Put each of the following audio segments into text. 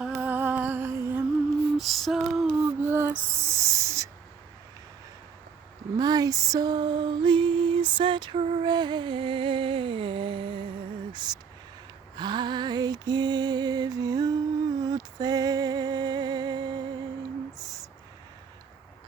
I am so blessed, my soul is at rest. I give you thanks.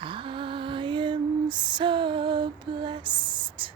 I am so blessed,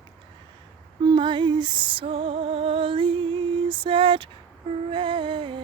my soul is at rest.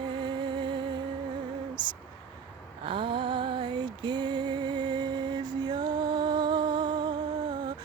I give you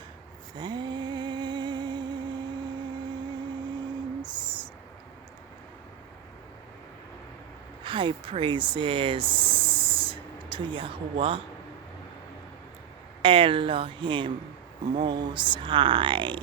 thanks. High praises to Yahuwah, Elohim Most High.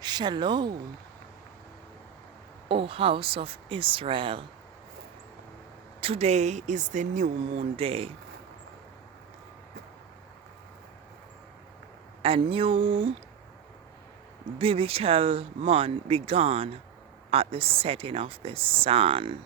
Shalom, O house of Israel. Today is the new moon day. A new biblical month began at the setting of the sun.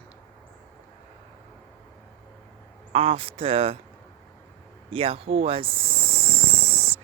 After Yahuwah's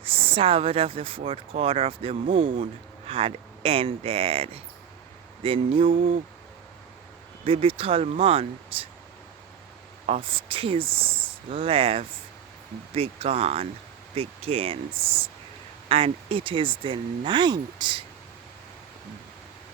Sabbath of the fourth quarter of the moon had ended, the new biblical month of KISLEV begins, and it is the 9th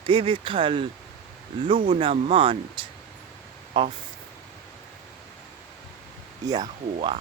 biblical lunar month of Yahuwah.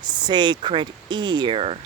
Sacred year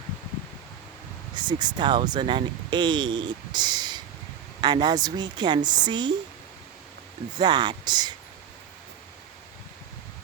6008, and as we can see that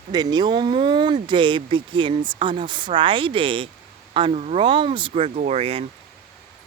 the new moon day begins on a Friday on Rome's Gregorian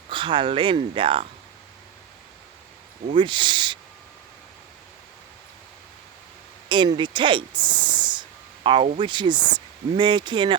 calendar, which indicates, or which is making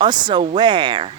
us aware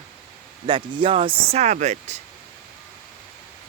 that your Sabbath,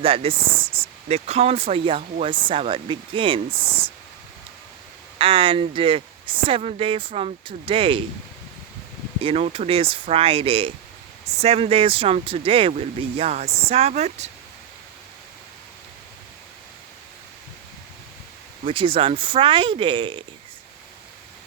that the count for Yahuwah's Sabbath begins, and 7 days from today, today is Friday, 7 days from today will be your Sabbath, which is on Friday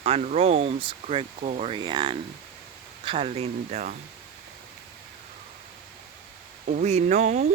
on Rome's Gregorian calendar. We know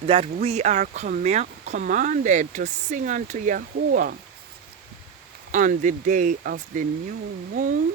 that we are commanded to sing unto Yahuwah on the day of the new moon,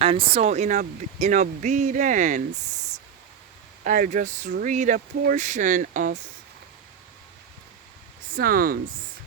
and so in obedience, I'll just read a portion of Psalms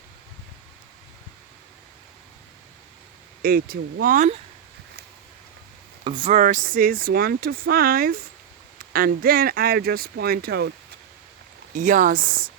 81 verses 1 to 5, and then I'll just point out Yah's,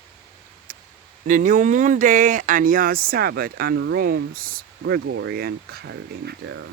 the new moon day, and Yah's Sabbath on Rome's Gregorian calendar,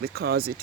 because it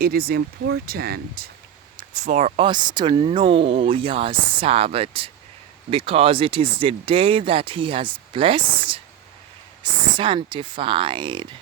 is important for us to know Yah's Sabbath, because it is the day that He has blessed, sanctified,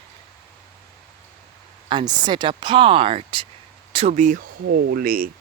and set apart to be holy.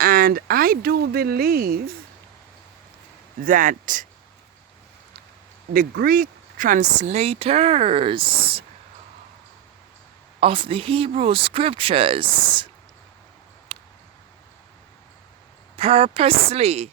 And I do believe that the Greek translators of the Hebrew scriptures purposely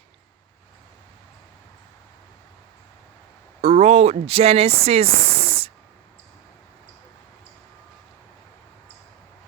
wrote Genesis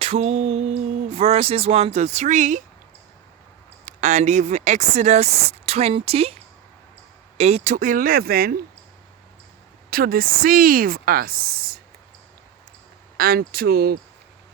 2 verses 1 to 3, and even Exodus 20 8 to 11, to deceive us and to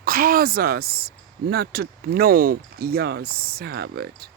cause us not to know your Sabbath.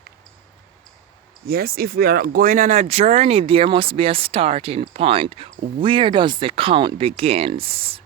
Yes, if we are going on a journey, there must be a starting point. Where does the count begins?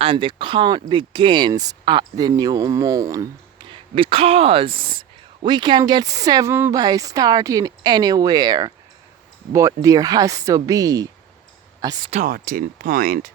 And the count begins at the new moon. Because We can get 7 by starting anywhere, but there has to be a starting point.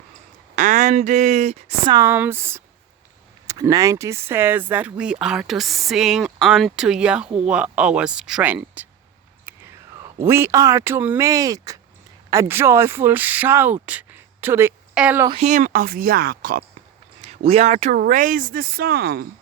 And Psalms 90 says that we are to sing unto Yahuwah our strength. We are to make a joyful shout to the Elohim of Jacob. We are to raise the song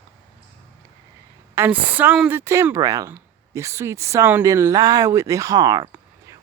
and sound the timbrel, the sweet sounding lyre with the harp.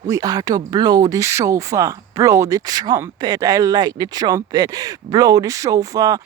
We are to blow the shofar, blow the trumpet. I like the trumpet. Blow the shofar,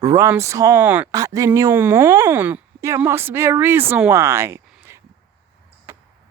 ram's horn at the new moon. There must be a reason why.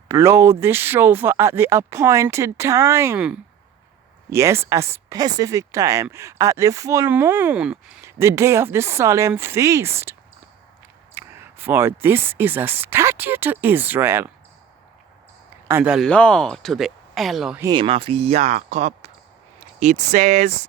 Blow the shofar at the appointed time. Yes, a specific time. At the full moon, the day of the solemn feast. For this is a statute to Israel, and a law to the Elohim of Jacob. It says,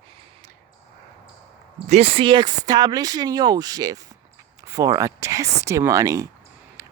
this he established in Yoshef for a testimony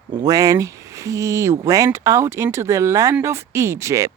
when he went out into the land of Egypt,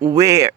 where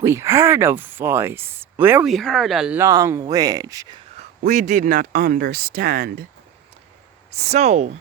we heard a voice, where we heard a language we did not understand. So,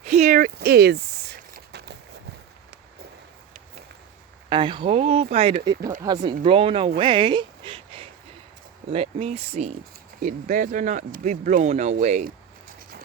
here is, I hope it hasn't blown away. Let me see. It better not be blown away.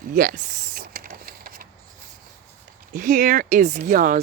Yes. Here is here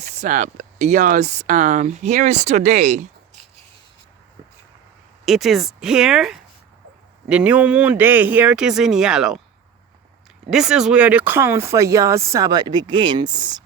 is today. It is here, the new moon day, here it is in yellow. This is where the count for Yah's Sabbath begins.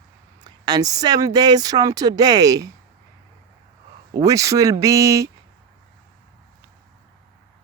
And 7 days from today, which will be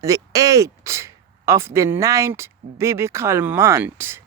the 8th of the 9th biblical month,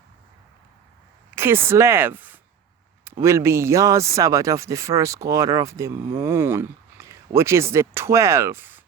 KISLEV, will be Yah's Sabbath of the first quarter of the moon, which is the 12th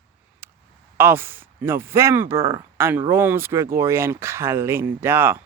of November on Rome's Gregorian calendar,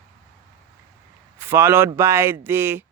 followed by the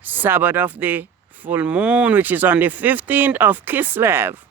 Sabbath of the full moon, which is on the 15th of KISLEV,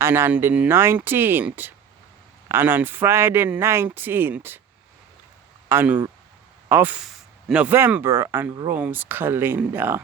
and on the 19th, and on Friday 19th of November on Rome's calendar.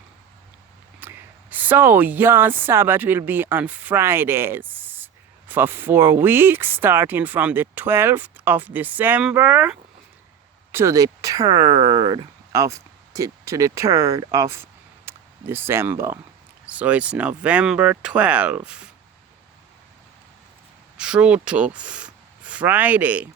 So Yah's Sabbath will be on Fridays for 4 weeks, starting from the 12th of December to the 3rd of December. So it's November 12th through to Friday,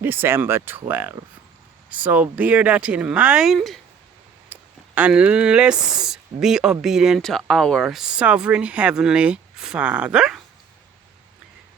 December 12th. So bear that in mind, and let's be obedient to our sovereign heavenly Father.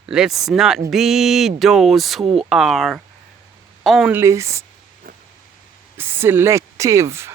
Let's not be those who are only selective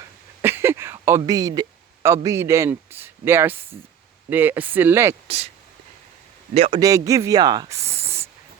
obedient. They select. They give you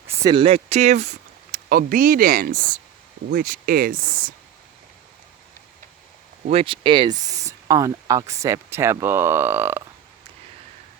selective obedience, which is unacceptable.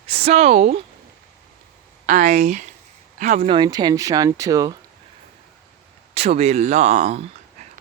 So I have no intention to be long,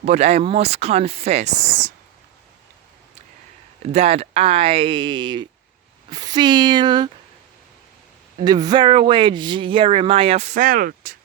but I must confess that I feel the very way Jeremiah felt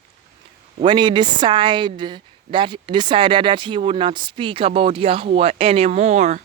when he decided that he would not speak about Yahuwah anymore.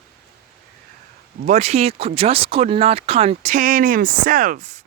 But he just could not contain himself,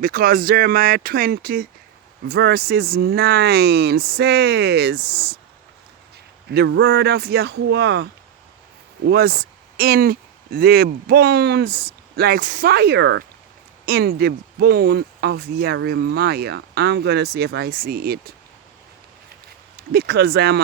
because Jeremiah 20 verses 9 says, the word of Yahuwah was in the bones like fire in the bone of Jeremiah. I'm going to see if I see it, because I am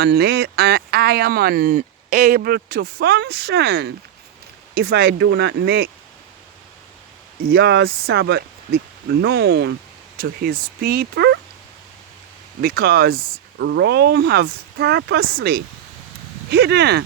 unable to function if I do not make Yah's Sabbath be known to his people, because Rome have purposely hidden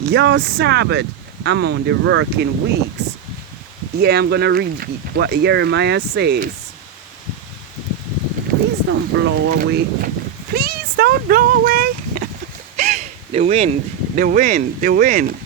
Yah's Sabbath among the working weeks. Yeah, I'm going to read what Jeremiah says. Please don't blow away. Please don't blow away. The wind, the wind, the wind.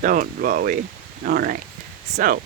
Don't blow away. All right. So.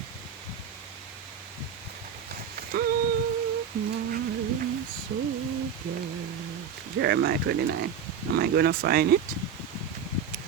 Jeremiah 29. Am I going to find it?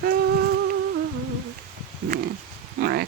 Oh, man. All right.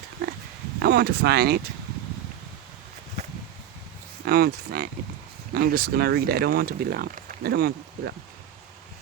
I want to find it. I'm just going to read. I don't want to be loud.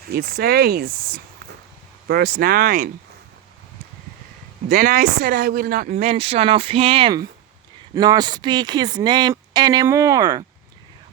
It says, verse 9. Then I said, I will not mention of him, nor speak his name anymore,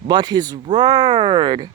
but his word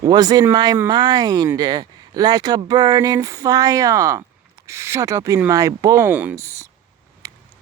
was in my mind like a burning fire shut up in my bones,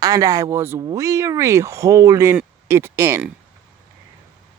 and I was weary holding it in.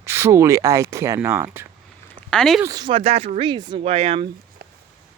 Truly I cannot. And it was for that reason why I'm,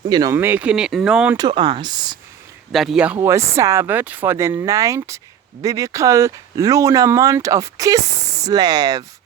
making it known to us that Yahuwah's Sabbath for the 9th biblical lunar month of Kislev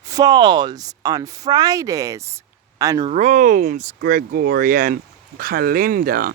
falls on Fridays and Rome's Gregorian calendar.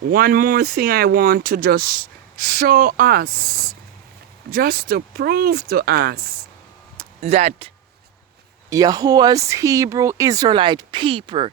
One more thing I want to just show us, just to prove to us that Yahuwah's Hebrew Israelite people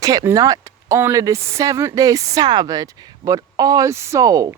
kept not only the 7th-day Sabbath, but also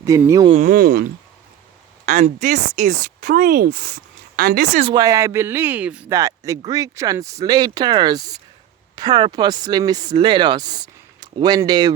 the new moon. And this is proof. And this is why I believe that the Greek translators purposely misled us when they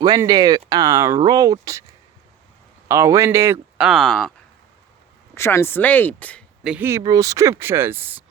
wrote or when they translate the Hebrew scriptures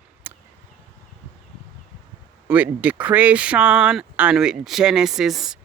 with the creation and with Genesis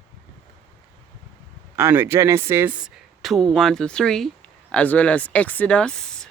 2:1-3, as well as Exodus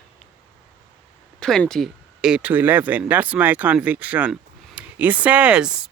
20:8-11. That's my conviction. He says,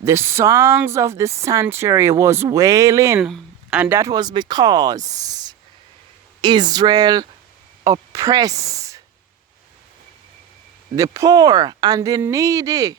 the songs of the sanctuary was wailing, and that was because Israel oppressed the poor and the needy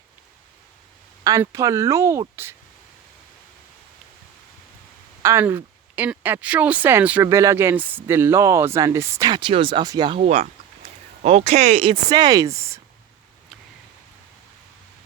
and pollute and in a true sense rebel against the laws and the statutes of Yahuwah. Okay, it says,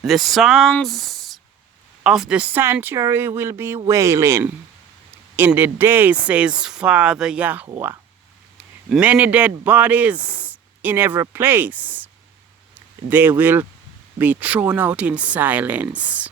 the songs of the sanctuary will be wailing in the day, says Father Yahuwah. Many dead bodies in every place. They will be thrown out in silence.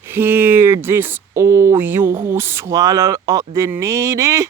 Hear this, O you who swallow up the needy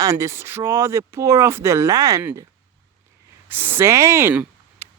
and destroy the poor of the land, saying,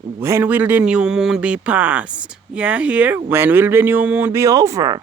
when will the new moon be past? Yeah, here, when will the new moon be over?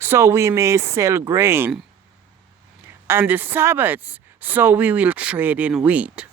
So we may sell grain, and the Sabbaths, so we will trade in wheat.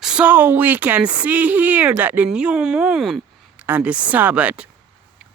So we can see here that the new moon and the Sabbath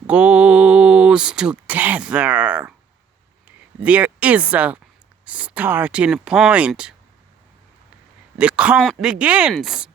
goes together. There is a starting point. The count begins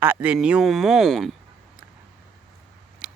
at the new moon.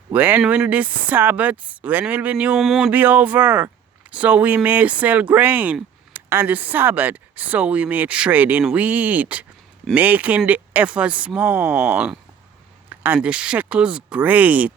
When will the Sabbath, when will the new moon be over? So we may sell grain, and the Sabbath, so we may trade in wheat, making the effort small and the shekels great,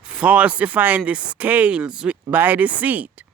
falsifying the scales by deceit,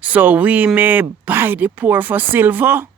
so we may buy the poor for silver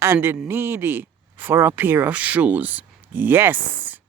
and the needy for a pair of shoes. Yes,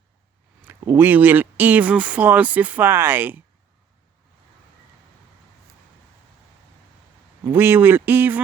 we will even falsify. We will even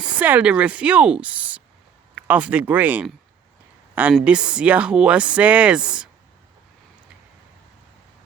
sell the refuse of the grain. And this Yahuwah says,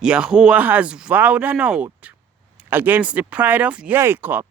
Yahuwah has vowed an oath against the pride of Jacob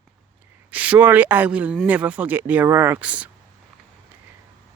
Surely I will never forget their works.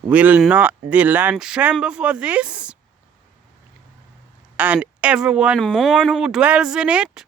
Will not the land tremble for this, and everyone mourn who dwells in it?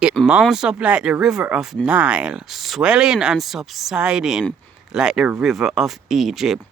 It mounts up like the river of Nile, swelling and subsiding like the river of Egypt.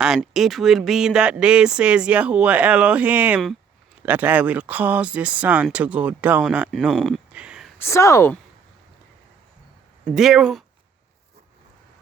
And it will be in that day, says Yahuwah Elohim, that I will cause the sun to go down at noon. So, there,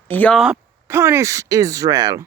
Yah punish Israel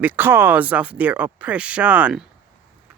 because of their oppression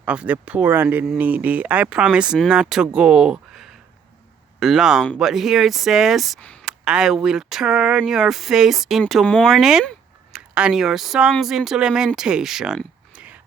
of the poor and the needy. I promise not to go long, but here it says, I will turn your face into mourning and your songs into lamentation.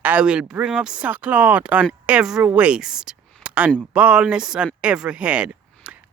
I will bring up sackcloth on every waist and baldness on every head.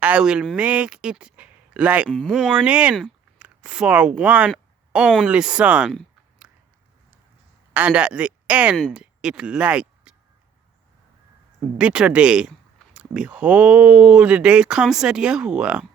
I will make it like mourning for one only son, and at the end it like bitter day. Behold, the day comes, said Yahuwah,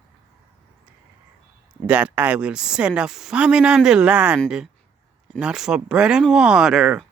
that I will send a famine on the land, not for bread and water,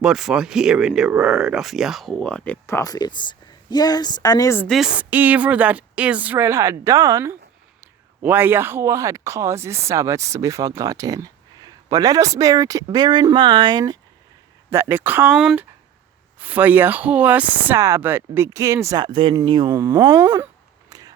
but for hearing the word of Yahuwah, the prophets. Yes, and is this evil that Israel had done why Yahuwah had caused his Sabbaths to be forgotten? But let us bear in mind that the count for Yahuwah's Sabbath begins at the new moon,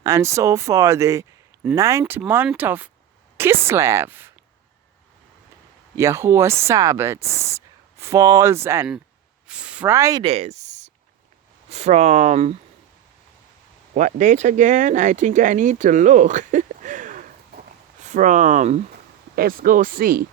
and so for the 9th month of KISLEV, Yahuwah's Sabbaths falls on Fridays from what date again? I think I need to look. Let's go see.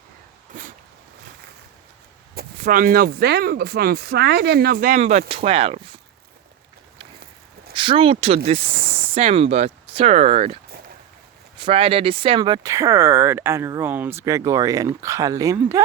From Friday, November 12th through to December 3rd, Friday, December 3rd, and Rome's Gregorian calendar.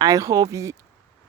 I hope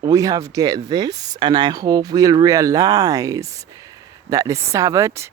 we have get this, and I hope we'll realize that the Sabbath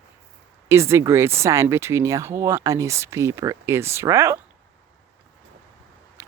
is the great sign between Yahuwah and his people Israel.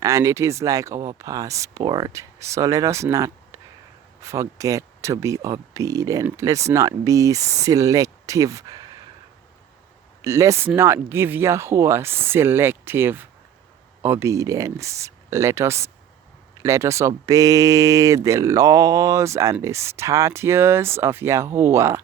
And it is like our passport. So let us not forget to be obedient. Let's not be selective. Let's not give Yahuwah selective obedience. Let us obey the laws and the statutes of Yahuwah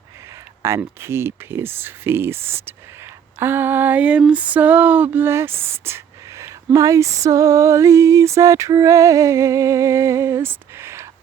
and keep his feast. I am so blessed. My soul is at rest.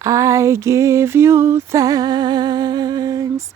I give you thanks.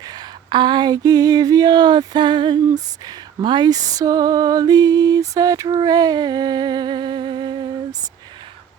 I give you thanks. My soul is at rest.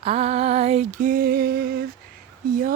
I give you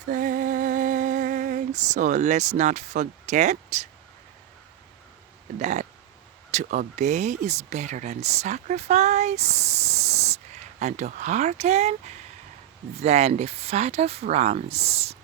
thanks. So let's not forget that to obey is better than sacrifice, and to hearken than the fat of rams.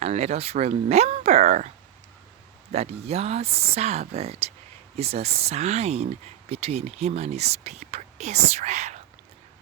And let us remember that Yah's Sabbath is a sign between him and his people Israel,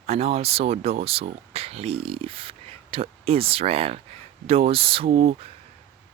and also those who cleave to Israel, those who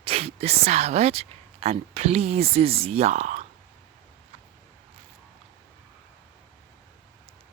keep the Sabbath and pleases Yah.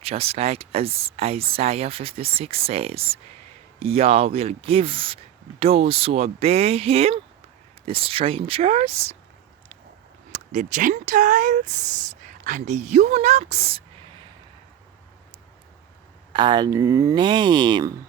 Just like as Isaiah 56 says, Yah will give those who obey him, the strangers, the Gentiles, and the eunuchs, a name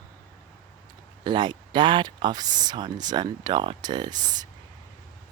like that of sons and daughters.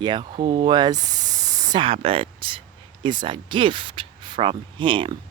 Yahuwah's Sabbath is a gift from him.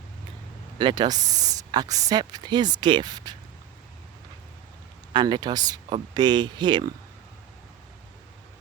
Let us accept his gift and let us obey him,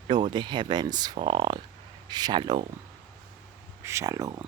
though the heavens fall. Shalom. Shalom.